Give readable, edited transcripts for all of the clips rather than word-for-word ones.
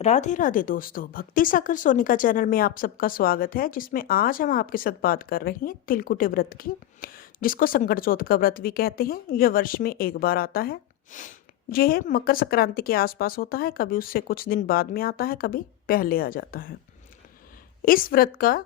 राधे राधे दोस्तों, भक्ति सागर सोनिका चैनल में आप सबका स्वागत है। जिसमें आज हम आपके साथ बात कर रहे हैं तिलकुटे व्रत की, जिसको संकट चौथ का व्रत भी कहते हैं। यह वर्ष में एक बार आता है। यह मकर संक्रांति के आसपास होता है, कभी उससे कुछ दिन बाद में आता है, कभी पहले आ जाता है। इस व्रत का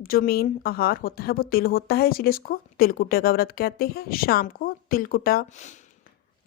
जो मेन आहार होता है वो तिल होता है, इसलिए इसको तिलकुटे का व्रत कहते हैं। शाम को तिलकुटा,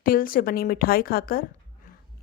तिल से बनी मिठाई खाकर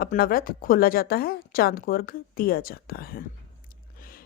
अपना व्रत खोला जाता है, चांद को अर्घ दिया जाता है।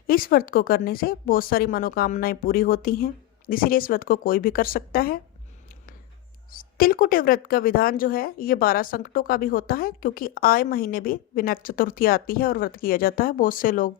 इस व्रत को करने से बहुत सारी मनोकामनाएं पूरी होती हैं, इसीलिए इस व्रत को कोई भी कर सकता है। तिलकुटे व्रत का विधान जो है ये 12 संकटों का भी होता है, क्योंकि आए महीने भी विनायक चतुर्थी आती है और व्रत किया जाता है। बहुत से लोग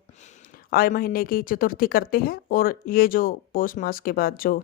आए महीने की चतुर्थी करते हैं, और ये जो पौष मास के बाद जो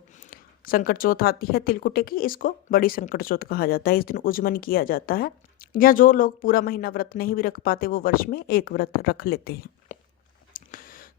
संकट चौथ आती है तिलकुटे की, इसको बड़ी संकट चौथ कहा जाता है। इस दिन उज्जमन किया जाता है, या जो लोग पूरा महीना व्रत नहीं भी रख पाते वो वर्ष में एक व्रत रख लेते हैं।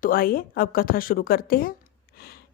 तो आइए अब कथा शुरू करते हैं।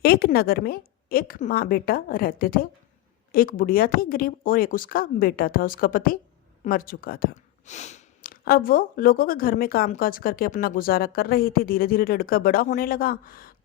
एक नगर में एक माँ बेटा रहते थे। एक बुढ़िया थी गरीब, और एक उसका बेटा था, उसका पति मर चुका था। अब वो लोगों के घर में कामकाज करके अपना गुजारा कर रही थी। धीरे धीरे लड़का बड़ा होने लगा,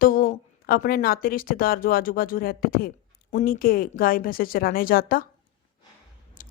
तो वो अपने नाते रिश्तेदार जो आजू बाजू रहते थे उन्हीं के गाय भैंसे चराने जाता,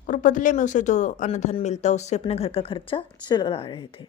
और बदले में उसे जो अन्न धन मिलता उससे अपने घर का खर्चा चला रहे थे।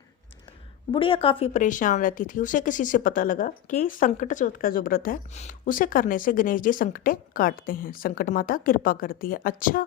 बुढ़िया काफ़ी परेशान रहती थी। उसे किसी से पता लगा कि संकट चौथ का जो व्रत है उसे करने से गणेश जी संकटें काटते हैं, संकट माता कृपा करती है। अच्छा,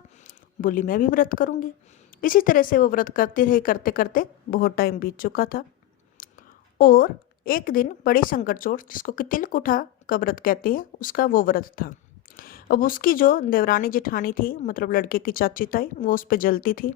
बोली मैं भी व्रत करूंगी। इसी तरह से वो व्रत करती रही, करते करते बहुत टाइम बीत चुका था। और एक दिन बड़ी संकट चौथ, जिसको कि तिलकुटा का व्रत कहते हैं, उसका वो व्रत था। अब उसकी जो देवरानी जेठानी थी, मतलब लड़के की चाची ताई, वो उस पर जलती थी।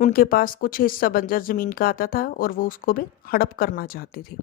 उनके पास कुछ हिस्सा बंजर जमीन का आता था और वो उसको भी हड़प करना चाहती थी।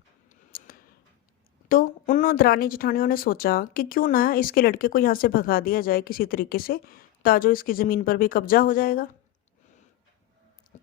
तो उन दरानी जेठानियों ने सोचा कि क्यों ना इसके लड़के को यहाँ से भगा दिया जाए किसी तरीके से, ताजो इसकी ज़मीन पर भी कब्जा हो जाएगा।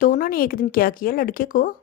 तो उन्होंने एक दिन क्या किया, लड़के को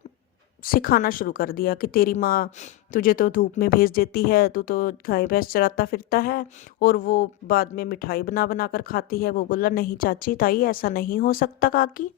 सिखाना शुरू कर दिया कि तेरी माँ तुझे तो धूप में भेज देती है, तू तो गाय भैंस चराता फिरता है, और वो बाद में मिठाई बना बना कर खाती है। वो बोला नहीं चाची ताई, ऐसा नहीं हो सकता काकी,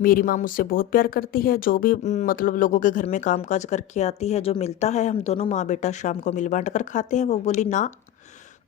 मेरी माँ मुझसे बहुत प्यार करती है। जो भी मतलब लोगों के घर में कामकाज करके आती है, जो मिलता है हम दोनों माँ बेटा शाम को मिल बांट कर खाते हैं। वो बोली ना,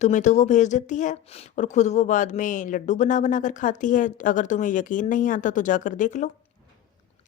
तुम्हें तो वो भेज देती है, और ख़ुद वो बाद में लड्डू बना बना कर खाती है। अगर तुम्हें यकीन नहीं आता तो जाकर देख लो,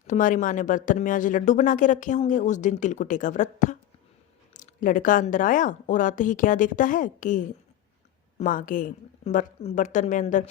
तुम्हारी माँ ने बर्तन में आज लड्डू बना के रखे होंगे। उस दिन तिलकुटे का व्रत था। लड़का अंदर आया और आते ही क्या देखता है कि माँ के बर्तन में अंदर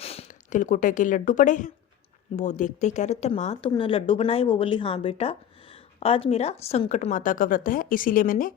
तिलकुटे के लड्डू पड़े हैं। वो देखते ही कह रहे थे माँ तुमने लड्डू बनाए? वो बोली हाँ बेटा, आज मेरा संकट माता का व्रत है, इसीलिए मैंने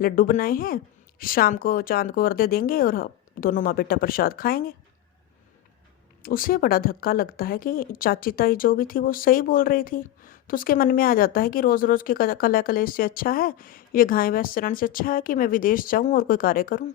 लड्डू बनाए हैं। शाम को चांद को अर्घ्य देंगे और दोनों माँ बेटा प्रसाद खाएंगे। उसे बड़ा धक्का लगता है कि चाची ताई जो भी थी वो सही बोल रही थी। तो उसके मन में आ जाता है कि रोज़ रोज़ के कला कलेश से अच्छा है, ये गाय भैंस चरण से अच्छा है कि मैं विदेश जाऊँ और कोई कार्य करूँ।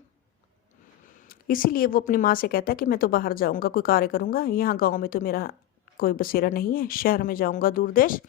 इसीलिए वो अपनी माँ से कहता है कि मैं तो बाहर जाऊँगा, कोई कार्य करूँगा, यहाँ गाँव में तो मेरा कोई बसेरा नहीं है, शहर में जाऊँगा दूर देश,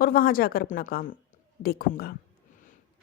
और वहाँ जाकर अपना काम देखूँगा।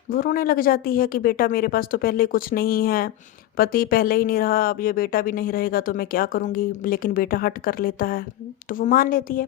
वो रोने लग जाती है कि बेटा मेरे पास तो पहले कुछ नहीं है, पति पहले ही नहीं रहा, अब ये बेटा भी नहीं रहेगा तो मैं क्या करूँगी। लेकिन बेटा हट कर लेता है, तो वो मान लेती है।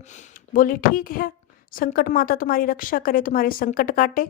बोली ठीक है, संकट माता तुम्हारी रक्षा करे, तुम्हारे संकट काटे।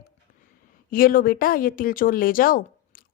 ये लो बेटा, ये तिल चोल ले जाओ,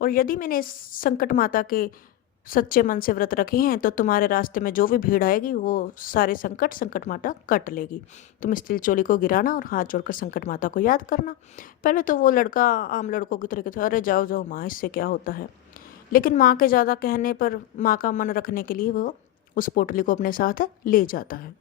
और यदि मैंने इस संकट माता के सच्चे मन से व्रत रखे हैं तो तुम्हारे रास्ते में जो भी भीड़ आएगी वो सारे संकट माता कट लेगी। तुम इस तिलचोली को गिराना और हाथ जोड़कर संकट माता को याद करना। पहले तो वो लड़का आम लड़कों की तरह कहता, अरे जाओ जाओ माँ, इससे क्या होता है। लेकिन माँ के ज़्यादा कहने पर, माँ का मन रखने के लिए वो उस पोटली को अपने साथ ले जाता है।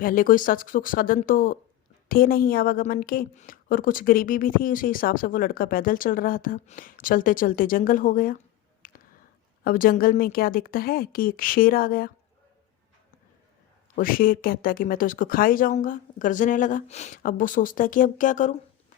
पहले कोई सुख साधन तो थे नहीं आवागमन के, और कुछ गरीबी भी थी, उसी हिसाब से वो लड़का पैदल चल रहा था। चलते चलते जंगल हो गया। अब जंगल में क्या दिखता है कि एक शेर आ गया, और शेर कहता है कि मैं तो इसको खा ही जाऊंगा, गर्जने लगा। अब वो सोचता है कि अब क्या करूं,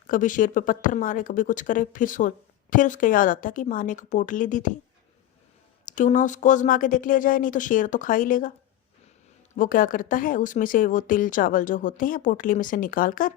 कभी शेर पे पत्थर मारे, कभी कुछ करे। फिर उसके याद आता है कि माँ ने एक पोटली दी थी, क्यों ना उसको आजमा के देख लिया जाए, नहीं तो शेर तो खा ही लेगा। वो क्या करता है, उसमें से वो तिल चावल जो होते हैं पोटली में से निकाल कर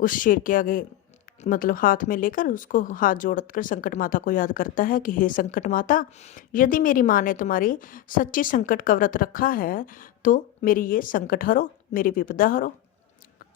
उस शेर के आगे मतलब हाथ में लेकर उसको हाथ जोड़कर संकट माता को याद करता है कि हे संकट माता, यदि मेरी माँ ने तुम्हारी सच्ची संकट का व्रत रखा है तो मेरी ये संकट हरो, मेरी विपदा हरो।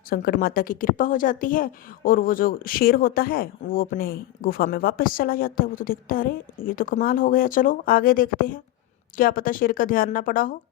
संकट माता की कृपा हो जाती है और वो जो शेर होता है वो अपने गुफा में वापस चला जाता है। वो तो देखता है अरे ये तो कमाल हो गया, चलो आगे देखते हैं, क्या पता शेर का ध्यान ना पड़ा हो।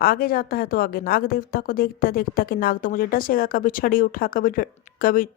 आगे जाता है तो आगे नाग देवता को देखता देखता कि नाग तो मुझे डसेगा, कभी छड़ी उठा, कभी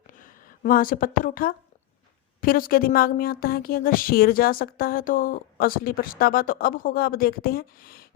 वहाँ से पत्थर उठा। फिर उसके दिमाग में आता है कि अगर शेर जा सकता है तो असली पछतावा तो अब होगा, अब देखते हैं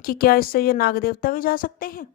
कि क्या इससे ये नाग देवता भी जा सकते हैं।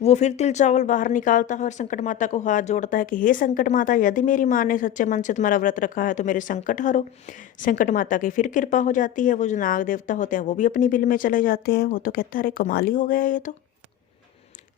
वो फिर तिल चावल बाहर निकालता है और संकट माता को हाथ जोड़ता है कि हे संकट माता, यदि मेरी माँ ने सच्चे मन से तुम्हारा व्रत रखा है तो मेरे संकट हरो। संकट माता की फिर कृपा हो जाती है। वो जो नाग देवता होते हैं वो भी अपनी बिल में चले जाते हैं। वो तो कहता है अरे कमाल ही हो गया ये तो,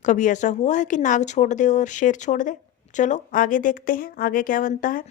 कभी ऐसा हुआ है कि नाग छोड़ दे और शेर छोड़ दे। चलो आगे देखते हैं आगे क्या बनता है।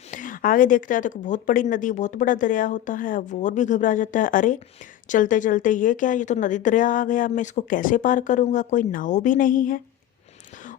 आगे देखता है तो बहुत बड़ी नदी, बहुत बड़ा दरिया होता है। अब वो और भी घबरा जाता है, अरे चलते चलते ये क्या, ये तो नदी दरिया आ गया, मैं इसको कैसे पार करूँगा, कोई नाव भी नहीं है।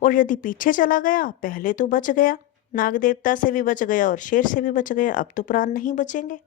और यदि पीछे चला गया, पहले तो बच गया, नाग देवता से भी बच गया और शेर से भी बच गया, अब तो प्राण नहीं बचेंगे,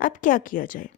अब क्या किया जाए।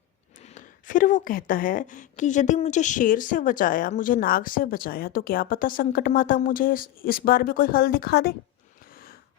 फिर वो कहता है कि यदि मुझे शेर से बचाया, मुझे नाग से बचाया, तो क्या पता संकट माता मुझे इस बार भी कोई हल दिखा दे।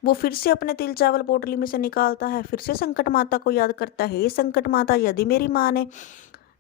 वो फिर से अपने तिल चावल पोटली में से निकालता है, फिर से संकट माता को याद करता है, हे संकट माता, यदि मेरी माँ ने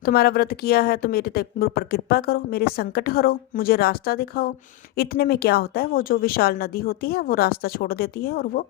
तुम्हारा व्रत किया है तो मेरे पर कृपा करो, मेरे संकट हरो, मुझे रास्ता दिखाओ। इतने में क्या होता है, वो जो विशाल नदी होती है वो रास्ता छोड़ देती है और वो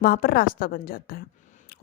वहाँ पर रास्ता बन जाता है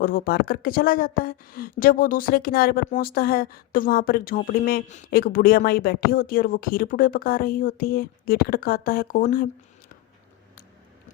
और वो पार करके चला जाता है। जब वो दूसरे किनारे पर पहुँचता है तो वहाँ पर एक झोंपड़ी में एक बुढ़िया माई बैठी होती है और वो खीर पूड़े पका रही होती है। गेट खड़काता है, कौन है,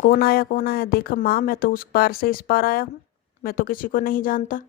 कौन आया कौन आया। देखा माँ, मैं तो उस पार से इस पार आया हूँ, मैं तो किसी को नहीं जानता।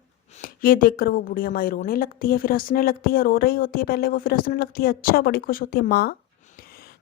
ये देखकर वो बुढ़िया माई रोने लगती है, फिर हंसने लगती है। रो रही होती है पहले वो, फिर हंसने लगती है। अच्छा, बड़ी खुश होती है, माँ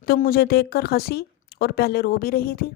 तुम मुझे देखकर हंसी और पहले रो भी रही थी,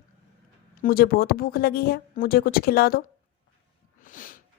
मुझे बहुत भूख लगी है, मुझे कुछ खिला दो।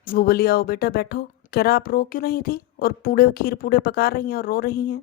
वो बोली आओ बेटा बैठो। कह रहा आप रो क्यों नहीं थी और पूड़े खीर पूड़े पका रही हैं और रो रही हैं,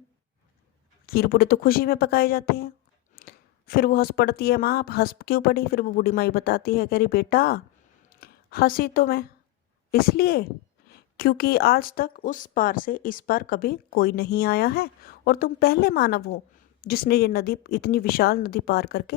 खीर पूड़े तो खुशी में पकाए जाते हैं। फिर वो हंस पड़ती है, माँ आप हंस क्यों पड़ी। फिर वो बूढ़ी माई बताती है, कह रही बेटा हंसी तो मैं इसलिए क्योंकि आज तक उस पार से इस पार कभी कोई नहीं आया है और तुम पहले मानव हो जिसने ये नदी, इतनी विशाल नदी पार करके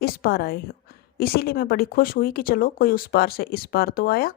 इस पार आए हो। इसीलिए मैं बड़ी खुश हुई कि चलो कोई उस पार से इस पार तो आया।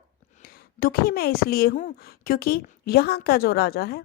दुखी मैं इसलिए हूँ क्योंकि यहाँ का जो राजा है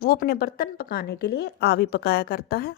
वो अपने बर्तन पकाने के लिए आवी पकाया करता है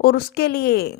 और उसके लिए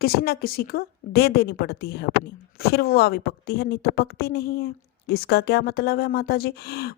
किसी ना किसी को दे देनी पड़ती है अपनी, फिर वो आवी पकती है, नहीं तो पकती नहीं है। इसका क्या मतलब है माता जी।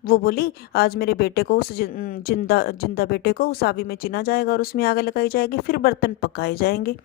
वो बोली आज मेरे बेटे को उस जिंदा जिंदा बेटे को उस आवी में चिना जाएगा और उसमें आग लगाई जाएगी, फिर बर्तन पकाए जाएंगे।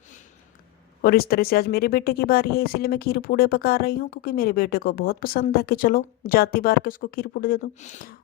और इस तरह से आज मेरे बेटे की बारी है, इसीलिए मैं खीर पूड़े पका रही हूँ क्योंकि मेरे बेटे को बहुत पसंद है कि चलो जाति बार के उसको खीर पूड़े दे दूँ।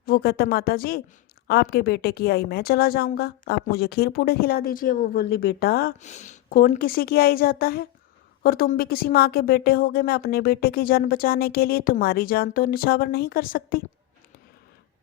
वो कहता माता जी आपके बेटे की आई मैं चला जाऊँगा, आप मुझे खीर पूड़े खिला दीजिए। वो बोली बेटा कौन किसी की आई जाता है, और तुम भी किसी माँ के बेटे होगे, मैं अपने बेटे की जान बचाने के लिए तुम्हारी जान तो निछावर नहीं कर सकती।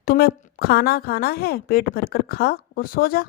तुम्हें खाना खाना है पेट भर कर खा और सो जा,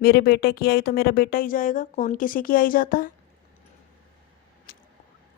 मेरे बेटे की आई तो मेरा बेटा ही जाएगा, कौन किसी की आई जाता है।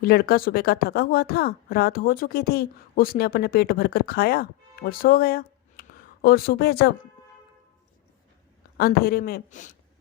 लड़का सुबह का थका हुआ था, रात हो चुकी थी, उसने अपने पेट भरकर खाया और सो गया। और सुबह जब अंधेरे में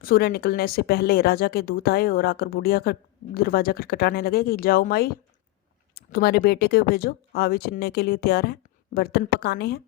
सूर्य निकलने से पहले राजा के दूत आए और आकर बुढ़िया दरवाजा खटखटाने लगे कि जाओ माई तुम्हारे बेटे को भेजो, आवी चिनने के लिए तैयार है, बर्तन पकाने हैं,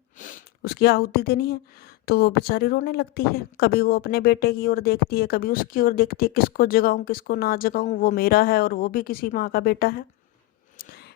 उसकी आहुति देनी है। तो वो बेचारी रोने लगती है, कभी वो अपने बेटे की ओर देखती है, कभी उसकी ओर देखती है, किसको जगाऊं किसको ना जगाऊं, वो मेरा है और वो भी किसी माँ का बेटा है।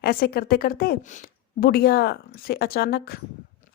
ऐसे करते करते बुढ़िया से अचानक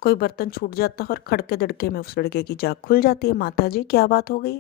कोई बर्तन छूट जाता है और खड़के दड़के में उस लड़के की जाग खुल जाती है। माता जी क्या बात हो गई,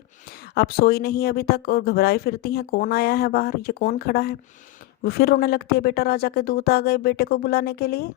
आप सोई नहीं अभी तक और घबराई फिरती हैं, कौन आया है बाहर, ये कौन खड़ा है। वो फिर रोने लगती है, बेटा राजा के दूत आ गए बेटे को बुलाने के लिए।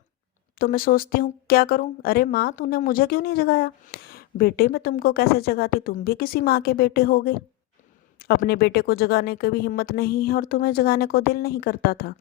तो मैं सोचती हूँ क्या करूँ, अरे माँ तूने मुझे क्यों नहीं जगाया। बेटे मैं तुमको कैसे जगाती, तुम भी किसी माँ के बेटे होगे, अपने बेटे को जगाने की भी हिम्मत नहीं है और तुम्हें जगाने को दिल नहीं करता था।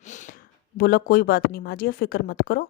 बोला कोई बात नहीं माँ जी, फिक्र मत करो,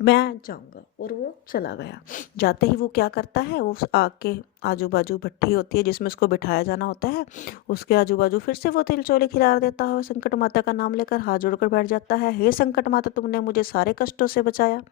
मैं जाऊंगा। और वो चला गया। जाते ही वो क्या करता है, वो आग के आजू बाजू भट्टी होती है जिसमें उसको बिठाया जाना होता है, उसके आजू बाजू फिर से वो तिलचोले खिला देता है। संकट माता का नाम लेकर हाथ जोड़कर बैठ जाता है, हे संकट माता तुमने मुझे सारे कष्टों से बचाया,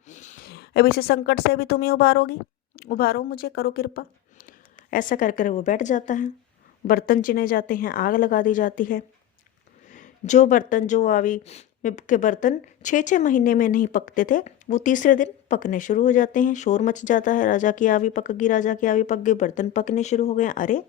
अब इसी संकट से भी तुम ही उबारोगी, उबारो मुझे, करो कृपा। ऐसा कर कर वो बैठ जाता है। बर्तन चिने जाते हैं, आग लगा दी जाती है। जो बर्तन, जो आवी के बर्तन 6-6 महीने में नहीं पकते थे, वो तीसरे दिन पकने शुरू हो जाते हैं। शोर मच जाता है, राजा की आवी पक गई, राजा की आवी पक गई, बर्तन पकने शुरू हो गए। अरे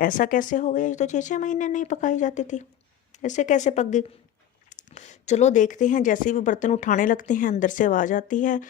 ऐसा कैसे हो गया, ये तो 6-6 महीने नहीं पकाई जाती थी, ऐसे कैसे पक गई? चलो देखते हैं। जैसे ही वो बर्तन उठाने लगते हैं, अंदर से आवाज़ आती है,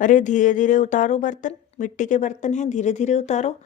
अरे धीरे धीरे उतारो बर्तन, मिट्टी के बर्तन हैं, धीरे धीरे उतारो,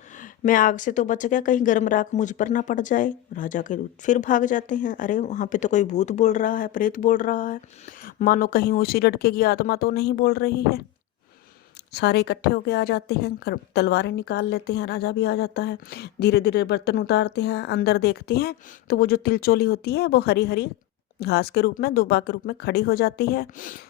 मैं आग से तो बच गया, कहीं गर्म राख मुझ पर ना पड़ जाए। राजा के दूत फिर भाग जाते हैं। अरे वहाँ पे तो कोई भूत बोल रहा है, प्रेत बोल रहा है, मानो कहीं उसी लड़के की आत्मा तो नहीं बोल रही है। सारे इकट्ठे होके आ जाते हैं, तलवारें निकाल लेते हैं, राजा भी आ जाता है। धीरे धीरे बर्तन उतारते हैं, अंदर देखते हैं तो वो जो तिलचोली होती है वो हरी हरी घास के रूप में, दुबा के रूप में खड़ी हो जाती है,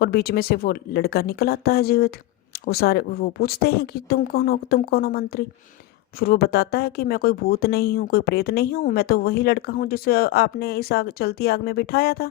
और बीच में से वो लड़का निकल आता है जीवित। वो पूछते हैं कि तुम कौन हो, तुम कौन हो मंत्री? फिर वो बताता है कि मैं कोई भूत नहीं हूँ, कोई प्रेत नहीं हूँ, मैं तो वही लड़का हूँ जिसे आपने इस चलती आग में बिठाया था।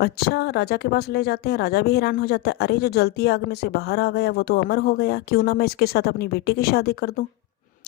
अच्छा, राजा के पास ले जाते हैं। राजा भी हैरान हो जाता है, अरे जो जलती आग में से बाहर आ गया वो तो अमर हो गया, क्यों ना मैं इसके साथ अपनी बेटी की शादी कर दूं,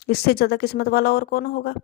इससे ज़्यादा किस्मत वाला और कौन होगा।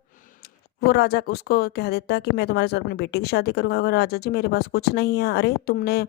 वो राजा उसको कह देता है कि मैं तुम्हारे साथ अपनी बेटी की शादी करूंगा। अगर राजा जी मेरे पास कुछ नहीं है, अरे तुमने,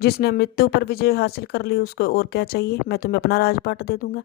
जिसने मृत्यु पर विजय हासिल कर ली उसको और क्या चाहिए, मैं तुम्हें अपना राजपाट दे दूंगा।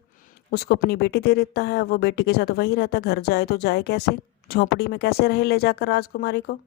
उसको अपनी बेटी दे देता है, वो बेटी के साथ वहीं रहता है। घर जाए तो जाए कैसे, झोंपड़ी में कैसे रहे ले जाकर राजकुमारी को।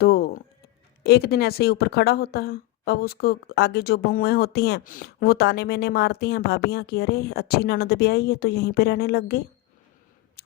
तो एक दिन ऐसे ही ऊपर खड़ा होता है। अब उसको आगे जो बहुएं होती हैं वो ताने मैने मारती हैं, भाभियां, कि अरे अच्छी ननद भी आई है तो यहीं पे रहने लग गई।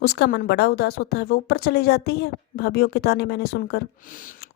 उसका मन बड़ा उदास होता है, वो ऊपर चली जाती है भाभियों के ताने मैंने सुनकर।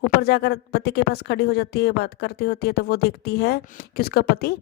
ऊपर जाकर पति के पास खड़ी हो जाती है, बात करती होती है, तो वो देखती है कि उसका पति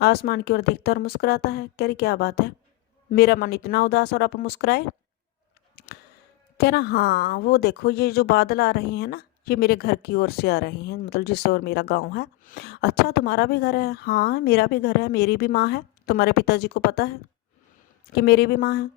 आसमान की ओर देखता और मुस्कुराता है। कह रही क्या बात है, मेरा मन इतना उदास और आप मुस्कुराए? कह रहा हाँ वो देखो, ये जो बादल आ रहे हैं ना, ये मेरे घर की ओर से आ रहे हैं, मतलब जिस ओर मेरा गांव है। अच्छा तुम्हारा भी घर है? हाँ मेरा भी घर है, मेरी भी माँ है। तुम्हारे पिताजी को पता है कि मेरी भी माँ है?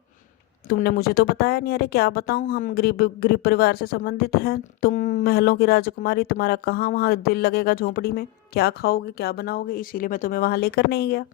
तुमने मुझे तो बताया नहीं। अरे क्या बताऊँ, हम गरीब गरीब परिवार से संबंधित हैं, तुम महलों की राजकुमारी, तुम्हारा कहाँ वहाँ दिल लगेगा झोंपड़ी में, क्या खाओगे क्या बनाओगे, इसीलिए मैं तुम्हें वहाँ लेकर नहीं गया।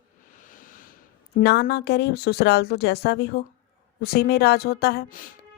ना ना, कह रही ससुराल तो जैसा भी हो उसी में राज होता है,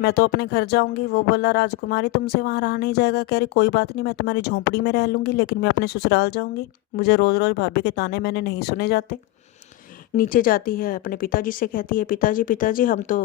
मैं तो अपने घर जाऊंगी। वो बोला राजकुमारी तुमसे वहाँ रहा नहीं जाएगा। कह रही कोई बात नहीं, मैं तुम्हारी झोंपड़ी में रह लूंगी, लेकिन मैं अपने ससुराल जाऊंगी, मुझे रोज रोज भाभी के ताने मैंने नहीं सुने जाते। नीचे जाती है, अपने पिताजी से कहती है, पिताजी पिताजी हम तो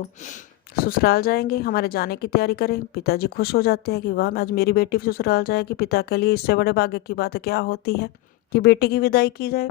ससुराल जाएंगे, हमारे जाने की तैयारी करें। पिताजी खुश हो जाते हैं कि वाह आज मेरी बेटी ससुराल जाएगी, पिता के लिए इससे बड़े भाग्य की बात क्या होती है कि बेटी की विदाई की जाए।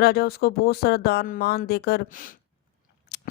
राजा उसको बहुत सारा दान मान देकर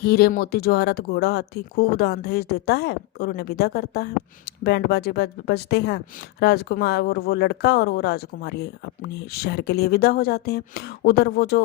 हीरे मोती जवाहरात घोड़ा हाथी खूब दान दहेज देता है और उन्हें विदा करता है। बैंड बाजे बजते हैं, राजकुमार और वो लड़का और वो राजकुमारी अपने शहर के लिए विदा हो जाते हैं। उधर वो जो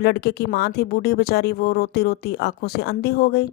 लड़के की माँ थी बूढ़ी बेचारी, वो रोती रोती आंखों से अंधी हो गई,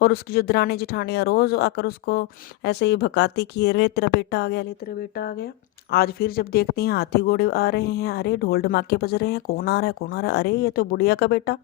और उसकी जो दरानी जिठानियाँ रोज आकर उसको ऐसे ही भकाती कि रे तेरा बेटा आ गया, ले तेरा बेटा आ गया। आज फिर जब देखती हैं हाथी घोड़े आ रहे हैं, अरे ढोल ढमाके बज रहे हैं, कौन आ रहा है कौन आ रहा है, अरे ये तो बुढ़िया का बेटा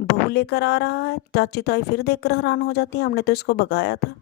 बहू लेकर आ रहा है। चाची ताई फिर देखकर हैरान हो जाती है, हमने तो इसको भगाया था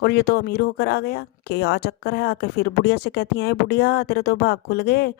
और ये तो अमीर होकर आ गया, क्या चक्कर है। आकर फिर बुढ़िया से कहती हैं, बुढ़िया तेरे तो भाग खुल गए,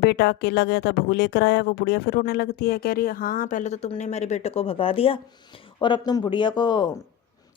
बेटा अकेला गया था बहू लेकर आया। वो बुढ़िया फिर रोने लगती है, कह रही है हाँ पहले तो तुमने मेरे बेटे को भगा दिया और अब तुम बुढ़िया को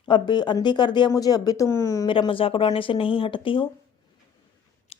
अब भी अंधी कर दिया मुझे, अब भी तुम मेरा मजाक उड़ाने से नहीं हटती हो।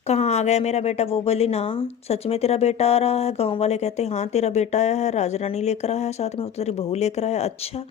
कहाँ आ गया मेरा बेटा? वो बोली ना सच में तेरा बेटा आ रहा है। गांव वाले कहते हैं हाँ तेरा बेटा आया है, राज रानी लेकर आया है, साथ में तेरी बहू लेकर आया। अच्छा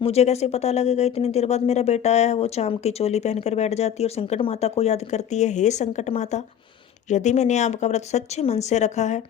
मुझे कैसे पता लगेगा, इतनी देर बाद मेरा बेटा आया है। वो चाम की चोली पहनकर बैठ जाती है और संकट माता को याद करती है, हे संकट माता, यदि मैंने आपका व्रत सच्चे मन से रखा है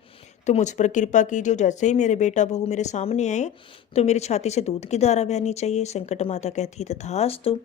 तो मुझ पर कृपा कीजिए। जैसे ही मेरे बेटा बहू मेरे सामने आए तो मेरी छाती से दूध की धारा बहनी चाहिए। संकट माता कहती तथास्तु।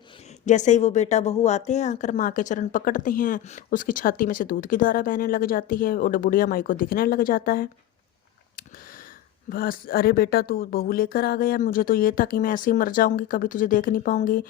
जैसे ही वो बेटा बहू आते हैं, आकर माँ के चरण पकड़ते हैं, उसकी छाती में से दूध की धारा बहने लग जाती है और बुढ़िया माई को दिखने लग जाता है। बस अरे बेटा तू बहू लेकर आ गया, मुझे तो ये था कि मैं ऐसे ही मर जाऊंगी, कभी तुझे देख नहीं पाऊंगी।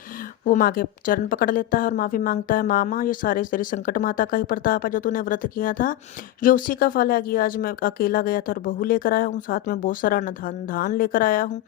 वो माँ के चरण पकड़ लेता है और माफ़ी मांगता है, माँ ये सारे तेरी संकट माता का ही प्रताप है, जो तूने व्रत किया था ये उसी का फल है कि आज मैं अकेला गया था और बहू लेकर आया हूँ, साथ में बहुत सारा धान धान लेकर आया हूँ।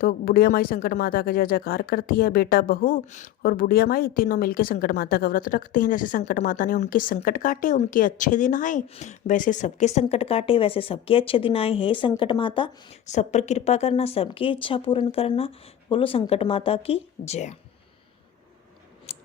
तो बुढ़िया माई संकट माता का जय जयकार करती है। बेटा, बहू और बुढ़िया माई तीनों मिलकर संकट माता का व्रत रखते हैं। जैसे संकट माता ने उनके संकट काटे, उनके अच्छे दिन आए, वैसे सबके संकट काटे, वैसे सबके अच्छे दिन आए। हे संकट माता, सब पर कृपा करना, सबकी इच्छा पूर्ण करना। बोलो संकट माता की जय।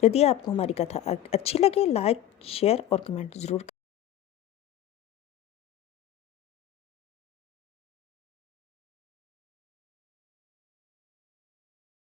यदि आपको हमारी कथा अच्छी लगे, लाइक, शेयर और कमेंट जरूर